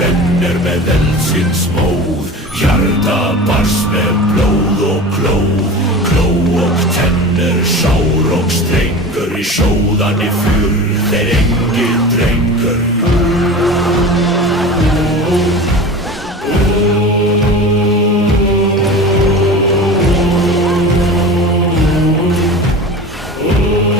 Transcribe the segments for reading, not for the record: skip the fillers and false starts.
brennir með eldsins móð. Hjarta barst með blóð og klóð, kló og tennur, sár og strengur. Í sjóðan í furð enginn drengur.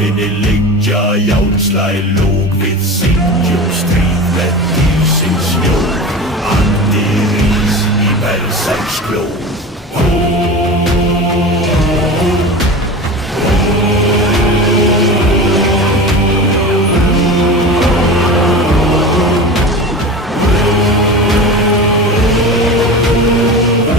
Óvinni liggja járnslæ ló.